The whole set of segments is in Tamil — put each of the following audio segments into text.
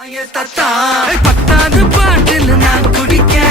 பத்தாவது பாட்டில் நான் குடிக்க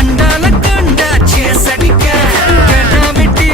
அண்டால கண்டாச்சிய சடிக்க கேட்டா வெட்டி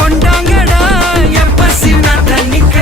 கொண்டாங்கடா என் பசி நான் தண்ணிக்க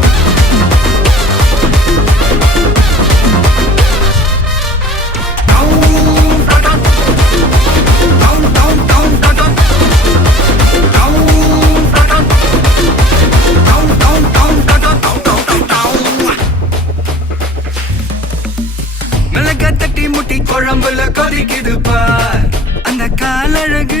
குழம்புல கொதிக்குது பார் அந்த காலழகு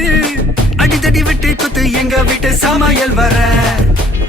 அடித்தடி விட்டு குத்து எங்க வீட்டு சமையல் வர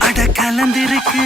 அட கலந்திருக்கு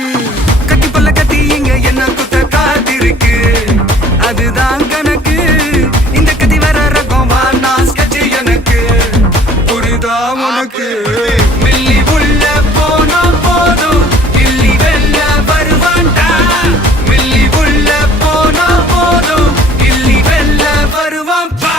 கட்டி பல்ல கட்டி இங்க என்ன குத்த காத்திருக்கு அதுதான் கணக்கு இந்த கத்தி வர ரகம் வா நாஸ் கட்சி எனக்கு புரிதா உனக்கு மில்லி உள்ள போனா போதும் இல்லி வெல்ல வருவான்டா மில்லி உள்ள போனா போதும் இல்லி வெல்ல வருவான் பா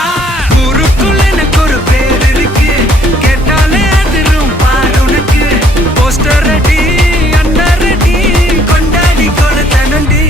ஊருக்குள்ள எனக்கு ஒரு பேர் இருக்கு கேட்டாலே அதிரும் பார் உனக்கு போஸ்டர் ரெடி அண்டர் ரெடி கொண்டாடி கொளுத்தனண்டி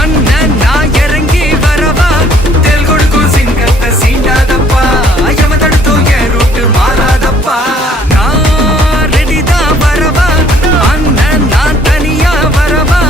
அண்ணன் நான் இறங்கி வரவா தெல் கொடுக்கும் சிங்கத்தை சீண்டாதப்பா எம தடுத்தோம் என் ரூட்டு மாறாதப்பா நான் ரெடிதான் வரவா அண்ணன் நான் தனியா வரவா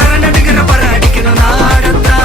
தர நடுகிற பர அடிக்கணும் நாடத்தா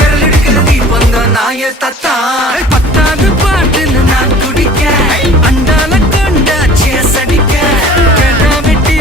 விரல் எடுக்கிற தீபம் தான் நாய தத்தா பத்தாவது பாட்டில் நான் குடிக்க அண்டால கொண்டாச்சிய சடிக்க கேட்டா வெட்டி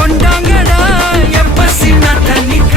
கொண்டாங்கடா என் பசி நான் தண்ணிக்க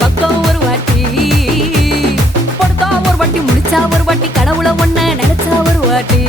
பக்கம் ஒரு வாட்டி படுத்தா ஒரு வாட்டி முடிச்சா ஒரு வாட்டி கடவுளை ஒன்ன நினைச்சா ஒரு வாட்டி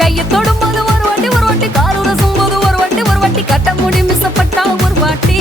கைய தொடும்போது ஒரு வாட்டி கால் உரசும் போது ஒரு வாட்டி கட்ட முடி மிசப்பட்டா ஒரு வாட்டி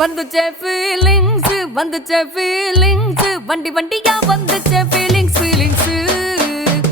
வந்துச்சே ஃபீலிங்ஸ் வண்டி வண்டியா வந்துச்சே ஃபீலிங்ஸ்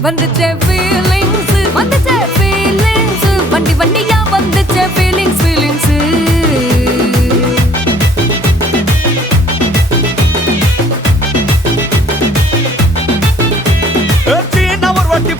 வந்துச்சே ஃபீலிங்ஸ் வண்டி வண்டியா வந்துச்சே ஃபீலிங்ஸ்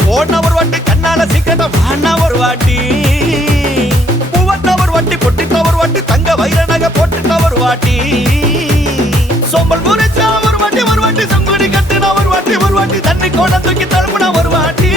போன ஒரு வாட்டி கண்ணால சீக்கிரம் வாண்ணா ஒரு வாட்டி பூவத்த ஒரு வாட்டி பொட்டித்த ஒரு வாட்டி தங்க வைர நகை போட்டுட்ட ஒரு வாட்டி சோம்பல் முறிச்சா ஒரு வாட்டி சங்குடி கட்டினா ஒரு வாட்டி தண்ணி கோட தூக்கி தழுப்புனா ஒரு வாட்டி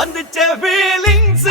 வந்துச்சே ஃபீலிங்ஸ்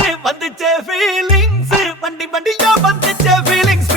வண்டி வண்டியா வந்துச்சே ஃபீலிங்ஸ்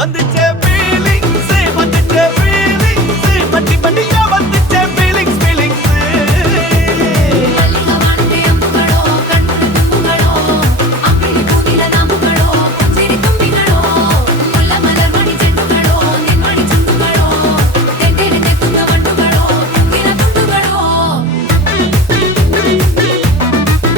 வந்துச்சே ஃபீலிங்ஸ் வண்டி வண்டியா வந்துச்சே ஃபீலிங்ஸ்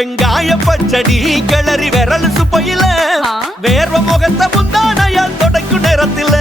வெங்காய பச்சடி கிளறி விரல் சுப்பையில ஆ. வேர்வ முகத்த முந்தானையால் தொடக்கும் நேரத்தில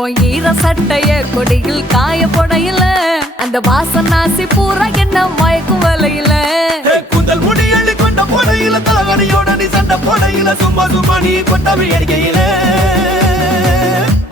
உன் ஈர சட்டைய கொடியில் காய போடையில அந்த வாசனாசி பூரா என்ன மயக்கும் வலையில கூந்தல் முடி அள்ளி கொண்ட போடையில தலைவலியோட நீ சண்டை போடையில சும்மா சும்மா நீ கொண்டவி அடிக்கையில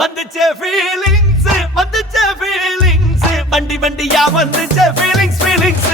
வந்துச்சே ஃபீலிங்ஸ் வந்துச்சே ஃபீலிங்ஸ் வண்டி வண்டியா வந்துச்சே ஃபீலிங்ஸ் ஃபீலிங்ஸ்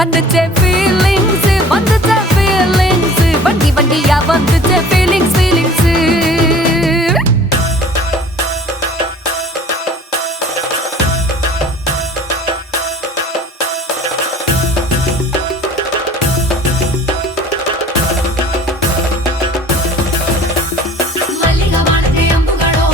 வந்துச்சே ஃபீலிங்ஸ் வந்துச்சே ஃபீலிங்ஸ் வண்டி வண்டியா வந்துச்சே ஃபீலிங்ஸ் ஃபீலிங்ஸ் ಮಲ್ಲಿಗವಾಣಕ್ಕೆ ಅಂಬುಗಳು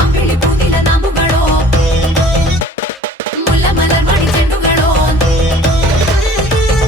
ಅಂಬಿಳಿ ಕೂದಿಲ ನಾಂಬುಗಳು ಮುಲ್ಲ ಮಲರ್ ಮಣಿ ಚೆಂಡುಗಳು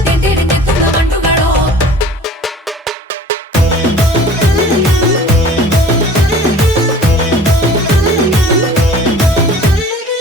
ತೆಂಡೆರೆಂದೆ ತುಳ್ಳ ಬಂಡುಗಳು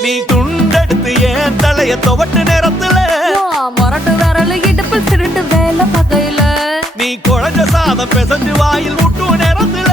நீ துண்டெடுத்து ஏன் தலைய துவட்டு நேரத்துல மொரட்டு விரல் இடுப்பில் திருட்டு வேலை பகையில நீ குழஞ்ச சாதம் பிசைஞ்சு வாயில் விட்டு நேரத்துல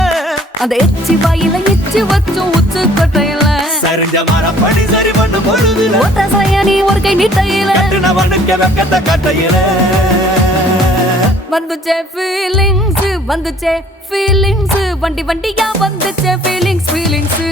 அந்த எச்சி வாயில எச்சி வச்சும் உச்சு கொட்டையில சரிஞ்ச மரப்படி சரி பண்ணு பொழுதுல ஒத்த சையானி ஒரு கை நீட்டையில கட்டுனவனுக்கு வெக்கத்த கட்டையில வந்துச்சே ஃபீலிங்ஸ் வந்துச்சே ஃபீலிங்ஸ் வண்டி வண்டியா வந்துச்சே ஃபீலிங்ஸ் ஃபீலிங்ஸ்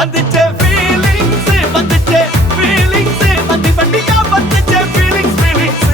வந்துச்சே ஃபீலிங்ஸ் வந்துச்சே ஃபீலிங்ஸ் வண்டி வண்டியா வந்துச்சே ஃபீலிங்ஸ் ஃபீலிங்ஸ்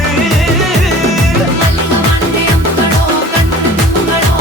ಮಲ್ಲಿಗವಾಣಕ್ಕೆ ಅಂಬುಗಳು ಕಣ್ಣುಗಳು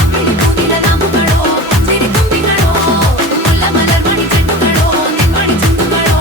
ಅಂಬಿಳಿ ಕೂದಿಲ ನಾಂಬುಗಳು ಸಿರಿ ತುಂಬಿಗಳು ಮುಲ್ಲ ಮಲರ್ ಮಣಿ ಚೆಂಡುಗಳು ನಿನ್ಮಣಿ ಚೆಂಡುಗಳು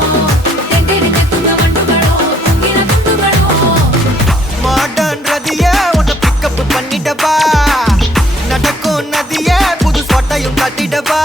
ತೆಂಡೆರೆಂದೆ ತುಳ್ಳ ಬಂಡುಗಳು ಉಂಗಿನ ತುಂಡುಗಳು மாடர்ன் ரதிய உன்னை பிக்கப் பண்ணிடவா நடக்கும் நதிய புது சொட்டையும் கட்டிடவா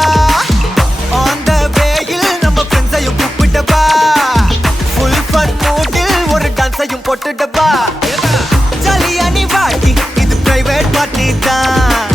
ஆன் த வேயில் நம்ம ஃப்ரெண்ட்ஸையும் கூப்பிடவா ஃபுல் ஃபன் மூடில் ஒரு டான்ஸையும் போட்டுடவா ஜாலியா நீ வாட்டி இது பிரைவேட் பார்ட்டி தான்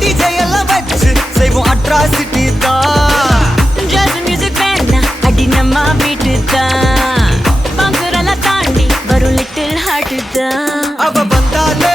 டிஜே எல்லாம் வச்சு செய்வோம் அட்ராசிட்டி தான் ஜாஸ் மியூசிக் வேணா அடி நம்ம வீட்டு தான் பங்குரெல்லாம் தாண்டி வரும் லிட்டில் ஹார்ட் தான் அவ வந்தாலே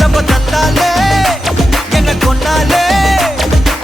நம்ம தந்தாலே என்ன கொண்டாலே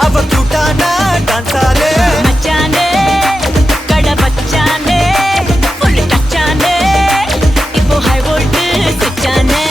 அவ கியூட்டானா டான்ஸாலே மச்சானே கடை வச்சானே ஃபுல் டச்சானே இப்போ ஹை வோல்ட் சுச்சானே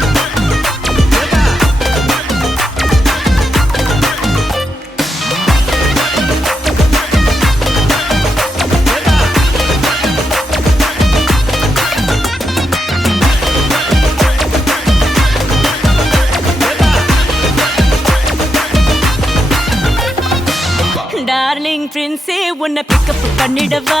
டார்லிங் பிரின்ஸே உன்னை பிக்கப் பண்ணிடவா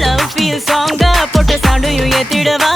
லவ் ஃபீல் சாங்கா போட்டு சண்டையும் ஏத்திடவா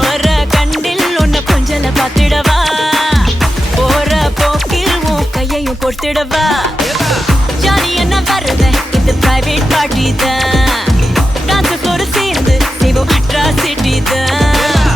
ஒரு கண்டில் உன்னை கொஞ்சல பார்த்திடவா போற போக்கில் உன் கையையும் கொடுத்திடவா ஜாலி என்ன வருவேன் இது பிரைவேட் பார்ட்டி தான் டான்ஸ் ஃப்ளோர் சேர்ந்து செய்வோம் அட்ராசிட்டி தான்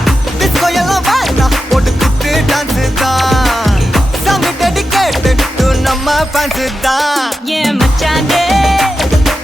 டிஸ்கோ எல்லாம் வேணாம் போட்டு குத்து டான்ஸ் தான் சாங் டெடிகேட்டட் டு நம்ம ஃபேன்ஸ் தான் ஏன் மச்சானே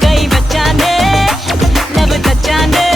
கை வச்சானே லவ் தச்சானே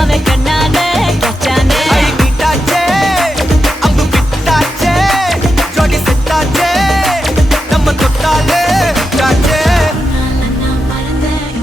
அவன் கண்ணால கச்சானே ஐ மீட்டாச்சே அம்பு பிட்டாச்சே ஜோடி செட்டாச்சே நம்ம தொட்டாலே விட்டாச்சே நான் மறந்தேன்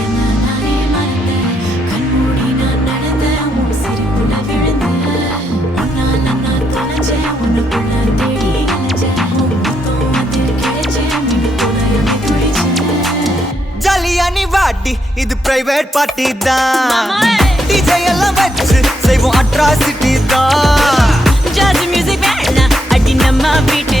நானே மறந்தேன் கண்மூடி நான் நடந்தேன் உன் சிரிப்புல விழுந்தேன் உன்னால நான் தொலைச்சேன் உனக்குள்ள தேடி அலைஞ்சேன் உன் முத்தம் அது கிடைச்சேன் மினுக்குள்ள துடிச்சேன் ஜாலியா நீ வாட்டி இது பிரைவேட் பார்ட்டி தான் மாமா. டிஜே எல்லாம் வச்சு செய்வோம் அட்ராசிட்டி தான் ஜாஸ் மியூசிக் வேணா அடி நம்ம வீட்டு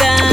தான்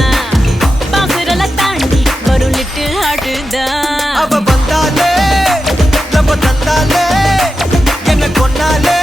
பங்குரெல்லாம் தாண்டி வரும் லிட்டில் ஹார்ட் தான் அவ வந்தாலே நம்ம தந்தாலே என்ன கொண்டாலே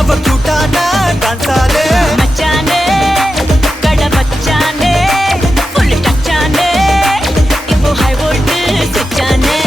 அவ கியூட்டானா டான்ஸாலே மச்சானே கடை வச்சானே ஃபுல் டச்சானே இப்போ ஹை வோல்ட் சுச்சானே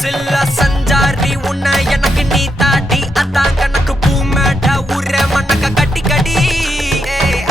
சில்ல சஞ்சாரி உன்னை எனக்கு நீ தாட்டி அதான் கணக்கு பூமேட்ட உர மண்ணக்க கட்டி கடி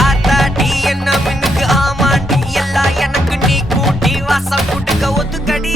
ஆத்தாட்டி என்ன மின்னுக்கு ஆமாண்டி எல்லாம் எனக்கு நீ கூட்டி வாசம் கூட்டுக்க ஒத்துக்கடி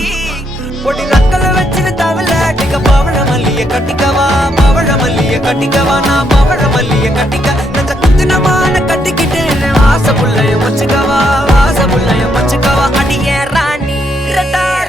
பொடி நக்கல வச்சிரு தவள அடிக்க பவழ மல்லிய கட்டிக்கவா பவழ மல்லிய கட்டிக்கவா நான் பவழ மல்லிய கட்டிக்க நெஞ்ச குத்துனமான கட்டிக்கிட்டு வாச புள்ளைய வச்சுக்கவா வாச புள்ளைய வச்சுக்கவா அடியே ராணி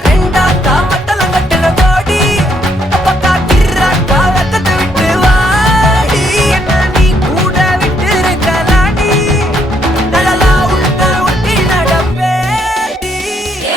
ரெண்டா காமத்தல கட்டுற ஜோடி அப்பக்கா கிராக்கா வெக்கத்தை விட்டு வாடி என்ன நீ கூட விட்டு இருக்கலாடி நலலா உன்னை ஒட்டி நடப்பேடி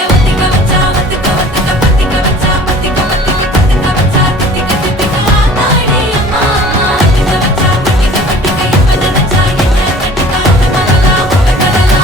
வத்திக்க வச்சா வத்திக்க வத்திக்க வத்திக்க வச்சா வத்திக்க வத்திக்க வத்திக்க வச்சா வத்திக்க வத்திக்க ஆத்தாடி அம்மா வத்திக்க வச்சா வத்திக்க வத்திக்க இப்ப நினைச்சா என்ன கட்டிக்க மலலா மலலா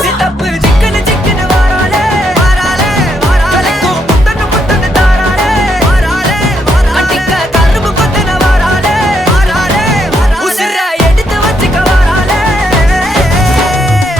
சித்தப்பு சிக்கனு சிக்கனு வாராளே வாராளே வாராளே முத்தனு முத்தனு தாராளே வாராளே வாராளே கட்டிக்க கரும்பு கொத்தன வாராளே வாராளே வாராளே உசிர எடுத்து வச்சுக்க வாராளே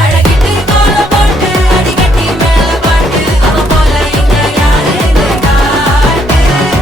அழகிட்டு கோல போட்டு அடிக்கட்டி மேல பாட்டு அவ போல இங்க யாருன்னு காட்டு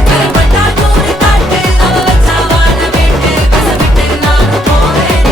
கருப்பட்டா நூறு காட்டு அவ வச்சா வாழ வேட்டு கசவிட்டு நானும் போவேன்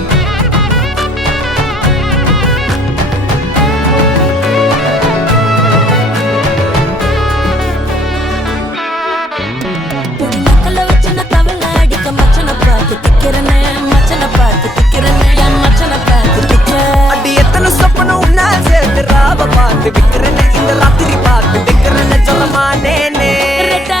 பொடி நக்கல வச்சன தவள அடிக்க மச்சன பார்த்து திக்கிறனே மச்சன பார்த்து திக்கிறனே என் மச்சன பார்த்து திக்கிற அடி எத்தனை சொப்பன உன்னா சேர்த்து ராவ பார்த்து விக்கிறேன்னு இந்த ராத்திரி பார்த்து விக்கிறேன்னு சொல்லமானேனே ரெண்டா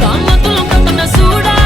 காமத்துல கட்டன சூடா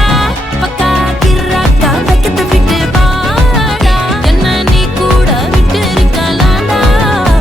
பக்கா கிராக்கா வைக்கத்து விட்டு வாடா என்ன நீ கூட விட்டு இருக்கலாடா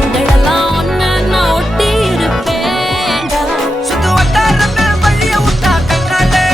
உடலாம் ஒன்ன நான் ஒட்டி இருப்பேன்டா சுத்து வட்டாரமே வழிய விட்டா கண்ணாலே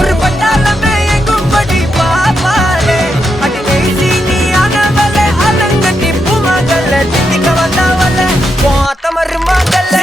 ஒரு பட்டாளமே எங்கும் படி பாப்பாலே அடி நெய்சி நீ ஆனவளே அலங்கட்டி பூமகல்ல தித்திக்க வந்தவளே போத்த மருமகல்ல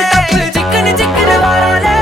சிக்கனு சிக்கனு வாராளே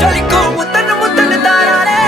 ஜொலிக்கும் முத்தனு முத்தனு தாராளே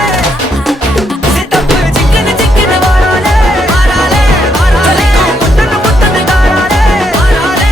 சித்தப்பு சிக்கனு சிக்கனு வாராளே வாராளே வாராளே முத்தனு முத்தனு தாராளே வாராளே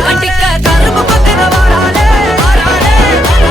கட்டிக்க கரும்பு கொத்தின வாராளே வாராளே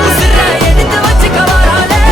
உசிர எடுத்து வச்சுக்க வாராளே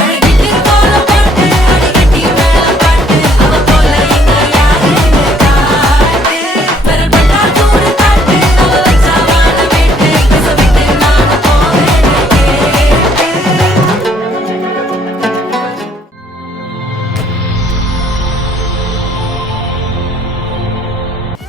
அழகிட்டு கோல போட்டு அடிக்கட்டி மேல பாட்டு அவ போல இங்க யாருன்னு காட்டு விரல் பட்டா நூறு காட்டு அவ வச்சா வாழ வேட்டு கசவிட்டு நானும் போவேன்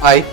ஹாய்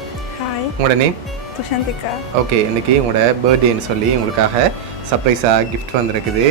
ஹாய் உங்களோட நேம் துஷந்திகா ஓகே இன்றைக்கி உங்களோட பர்த்டேன்னு சொல்லி உங்களுக்காக சர்ப்ரைஸாக கிஃப்ட் வந்திருக்குது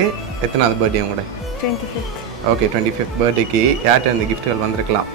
எத்தனாவது பர்த்டே உங்களோட 25th ஓகே 25th பர்த்டேக்கு யார்கிட்ட இந்த கிஃப்ட்டுகள் வந்திருக்கலாம்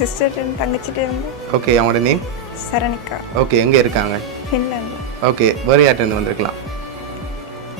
சிஸ்டர் தங்கச்சிட்டே இருந்து ஓகே அவங்களோட நேம் சரணிகா ஓகே எங்கே இருக்காங்க ஃபின்லாந்து ஓகே வேறு யார்கிட்ட வந்திருக்கலாம்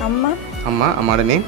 அம்மா அம்மாவோட நேம்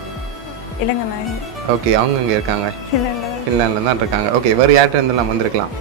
இளங்கநாயகி ஓகே அவங்க எங்கே இருக்காங்க ஃபின்லாண்டில் ஃபின்லாண்டில் தான் இருக்காங்க ஓகே வேறு யார்கிட்ட இருந்தெல்லாம் வந்திருக்கலாம்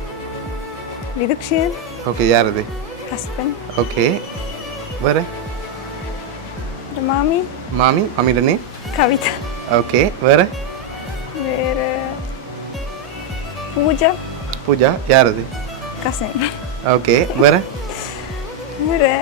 விதுக்ஷியன் ஓகே யார் அது ஹஸ்பண்ட் ஓகே வேறு மாமியோட நேம் கவிதா ஓகே வேறு வேறு பூஜா யார் அது கசின் ஓகே வேறு வேறு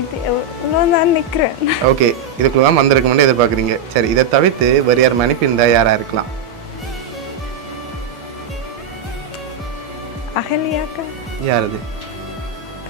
இது இவ்வளோ தான் நிற்கிறேன் ஓகே இதுக்குள்ள தான் வந்திருக்க முடியும் எதிர்பார்க்குறீங்க சரி இதை தவிர்த்து வேறு யார் அனுப்பியிருந்தா யாராக இருக்கலாம் அகலியாக்கா யார் அது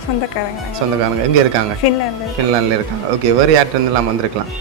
சொந்தக்காரங்க எங்கே இருக்காங்க ஃபின்லாண்டில் இருக்காங்க ஓகே வேறு யார்கிட்ட இருந்தெல்லாம் வந்திருக்கலாம்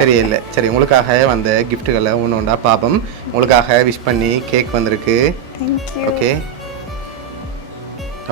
தெரியல சரி உங்களுக்காக வந்த கிஃப்ட்டுகளை ஒன்று ஒன்றா பார்ப்போம் உங்களுக்காக விஷ் பண்ணி கேக் வந்திருக்கு ஓகே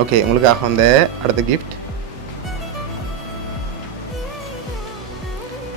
ஓகே உங்களுக்காக வந்த அடுத்த கிஃப்ட்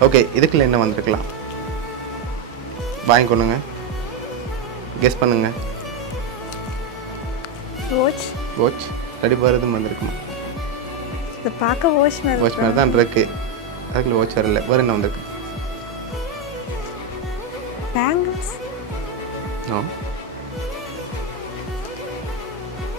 ஓகே இதுக்குள்ள என்ன வந்திருக்கலாம் வாங்கி கொள்ளுங்க கெஸ் பண்ணுங்க வாட்ச் ரெடி வருதும் வந்திருக்குமா இது பார்க்க வாட்ச் வாட்ச் மாதிரி தான் இருக்கு அதுக்குள்ள வாட்ச் வரல வேறு என்ன வந்திருக்கு பேங்கிள்ஸ். நோ.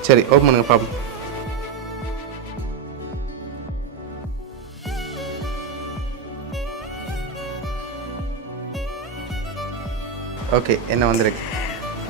சரி ஓப்பன் பண்ணுங்க பாப்போம். ஓகே என்ன வந்திருக்கு?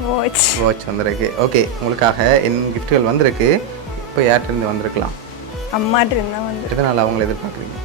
வாட்ச். வாட்ச் வந்திருக்கு. ஓகே உங்களுக்காக என்ன கிஃப்ட்டுகள் வந்திருக்கு. இப்போ யார்கிட்டருந்து வந்திருக்கலாம்? அம்மாட்ட இருந்தா வந்து எதனால் அவங்கள எதிர்பார்க்குறீங்க?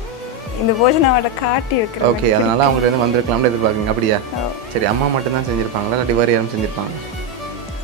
இந்த வாட்ச் நான் அவட காட்டி வைக்கிறேன். ஓகே அதனால் அவங்கள்ட்ட வந்திருக்கலாம்னு எதிர்பார்க்குறீங்க அப்படியா? ஓ. சரி அம்மா மட்டும்தான் செஞ்சுருப்பாங்களா இல்லாட்டி வேறு யாரும் செஞ்சுருப்பாங்க?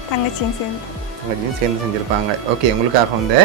தங்கச்சியும் சேர்ந்து. தங்கச்சியும் சேர்ந்து செஞ்சுருப்பாங்க. ஓகே உங்களுக்காக வந்து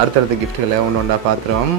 அடுத்தடுத்த கிஃப்ட்டுகளை ஒன்று ஒன்றா பார்த்துருவோம்.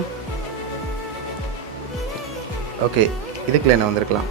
ஓகே இதுக்குள்ள என்ன வந்திருக்கலாம்?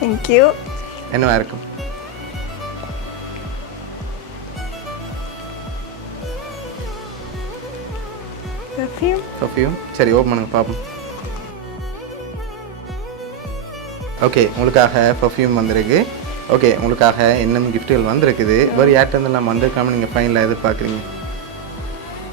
தேங்க்யூ. என்னவா இருக்கும்? பெர்ஃப்யூம். பர்ஃப்யூம். சரி ஓப்பன் பண்ணுங்க பார்ப்போம். ஓகே உங்களுக்காக பர்ஃப்யூம் வந்திருக்கு. ஓகே உங்களுக்காக இன்னும் கிஃப்ட்டுகள் வந்திருக்குது. வேறு யார்கிட்ட நம்ம வந்திருக்காமல் நீங்கள் ஃபைனில் எதிர்பார்க்குறீங்க?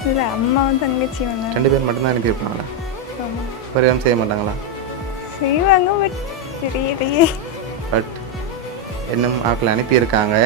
இல்லை அம்மாவும் தங்கச்சி வந்து 2 பேர் மட்டும்தான் அனுப்பியிருப்பாங்களா? வேறு யாரும் செய்ய மாட்டாங்களா? செய்வாங்க பட் தெரியலையே. பட் இன்னும் ஆக்களை அனுப்பியிருக்காங்க.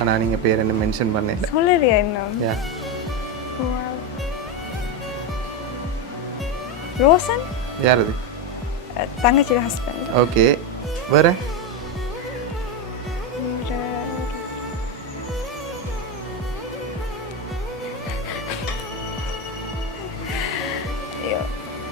ஆனால் நீங்கள் பேர் என்ன மென்ஷன் பண்ணல. சொல்லலையா இன்னும்? யா ரோசன் யார் அது? தங்கச்சியோட ஹஸ்பண்ட். ஓகே வேறு?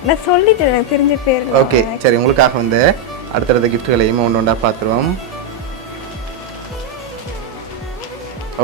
நான் சொல்லிட்டேன் எனக்கு தெரிஞ்ச பேர். ஓகே சரி உங்களுக்காக வந்து அடுத்தடுத்த கிஃப்ட்டுகளையும் ஒன்று ஒன்றா பார்த்துருவோம்.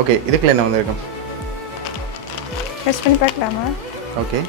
ஓகே இதுக்குள்ள என்ன வந்திருக்கும்? டெஸ்ட் பண்ணி பார்க்கலாமா? ஓகே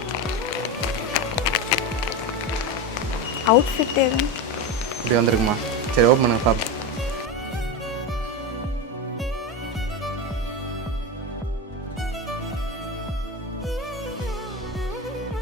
அவுட்ஃபிட் எதுவும் இப்படி வந்திருக்குமா? சரி ஓப்பன் பண்ணுங்க பார்ப்போம்.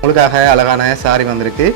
உங்களுக்காக அழகான சாரி வந்திருக்கு.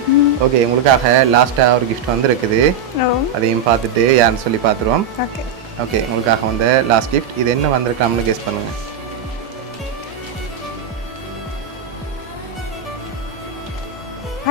ஓகே உங்களுக்காக லாஸ்ட்டாக ஒரு கிஃப்ட் வந்திருக்குது. ஓ. அதையும் பார்த்துட்டு யாருன்னு சொல்லி பார்த்துருவோம். ஓகே. ஓகே உங்களுக்காக வந்து லாஸ்ட் கிஃப்ட். இது என்ன வந்திருக்காம்னு கெஸ் பண்ணுங்கள்.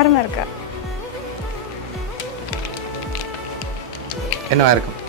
அருமை இருக்கா? என்னவா இருக்கும்?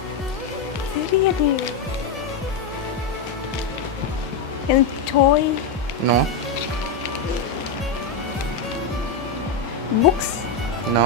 தெரியலையே. எனக்கு டாய். நோ. புக்ஸ். நோ.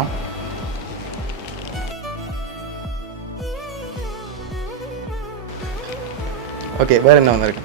ஓகே வேறு என்ன வந்திருக்கு?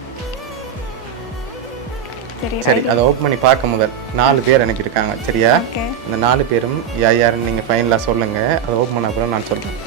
சரி அதை ஓப்பன் பண்ணி பார்க்க முதல் 4 பேர் அனுப்பியிருக்காங்க சரியா? ஓகே. இந்த 4 பேரும் யாருன்னு நீங்கள் ஃபைனலாக சொல்லுங்கள். அதை ஓப்பன் பண்ண அப்புறம் நான் சொல்கிறேன்.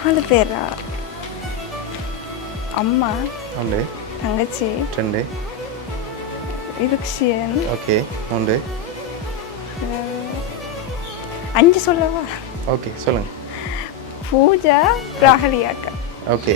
4 பேரா? அம்மா, 1 தங்கச்சி, 2 விருக்ஷியன். ஓகே 3 5 சொல்லவா? ஓகே சொல்லுங்கள். பூஜா, ராகலி அக்கா. ஓகே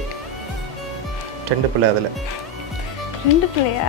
2 பிள்ளை அதில் 2 பிள்ளையா?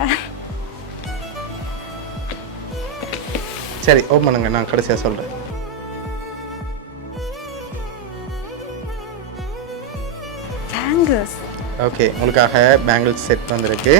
சரி ஓப்பன் பண்ணுங்க நான் கடைசியாக சொல்கிறேன். பேங்கிள்ஸ். ஓகே உங்களுக்காக பேங்கிள்ஸ் செட் வந்திருக்கு.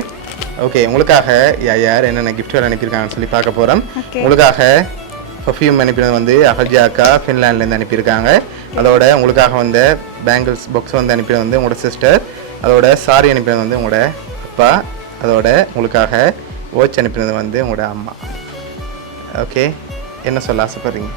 ஓகே உங்களுக்காக யார் என்னென்ன கிஃப்ட்கள் அனுப்பியிருக்காங்கன்னு சொல்லி பார்க்க போகிறோம். உங்களுக்காக பர்ஃப்யூம் அனுப்பினது வந்து அகல்யா அக்கா ஃபின்லாண்ட்லேருந்து அனுப்பியிருக்காங்க. அதோட உங்களுக்காக வந்து பேங்கிள்ஸ் பாக்ஸ் வந்து அனுப்பினது வந்து உங்களோட சிஸ்டர். அதோட சாரி அனுப்பினது வந்து உங்களோட அப்பா. அதோட உங்களுக்காக வாட்ச் அனுப்பினது வந்து உங்களோட அம்மா. ஓகே என்ன சொல்ல ஆசைப்படுறீங்க?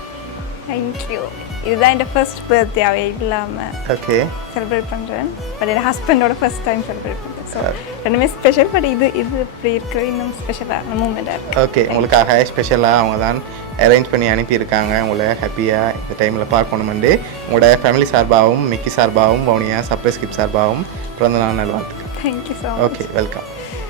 தேங்க்யூ. இதுதான் என் ஃபர்ஸ்ட் பர்த்டேவே இல்லாமல் ஓகே செலிப்ரேட் பண்ணுறேன். பட் என் ஹஸ்பண்டோட ஃபர்ஸ்ட் டைம் செலிப்ரேட் பண்ணுறேன். ஸோ ரெண்டுமே ஸ்பெஷல். பட் இது இப்படி இருக்கிற இன்னும் ஸ்பெஷலான மூமெண்ட்டாக இருக்கும். ஓகே உங்களுக்காக ஸ்பெஷலாக அவங்க தான் அரேஞ்ச் பண்ணி அனுப்பியிருக்காங்க. உங்களை ஹாப்பியாக இந்த டைமில் பார்க்கணுமெண்டு உங்களோட ஃபேமிலி சார்பாகவும் மிக்கி சார்பாகவும் வவுனியா சர்ப்ரைஸ் கிஃப்ட் சார்பாகவும் பிறந்த நாள் நல்வாழ்த்துக்கள். Thank you so much. Okay welcome.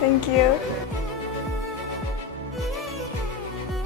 Thank you.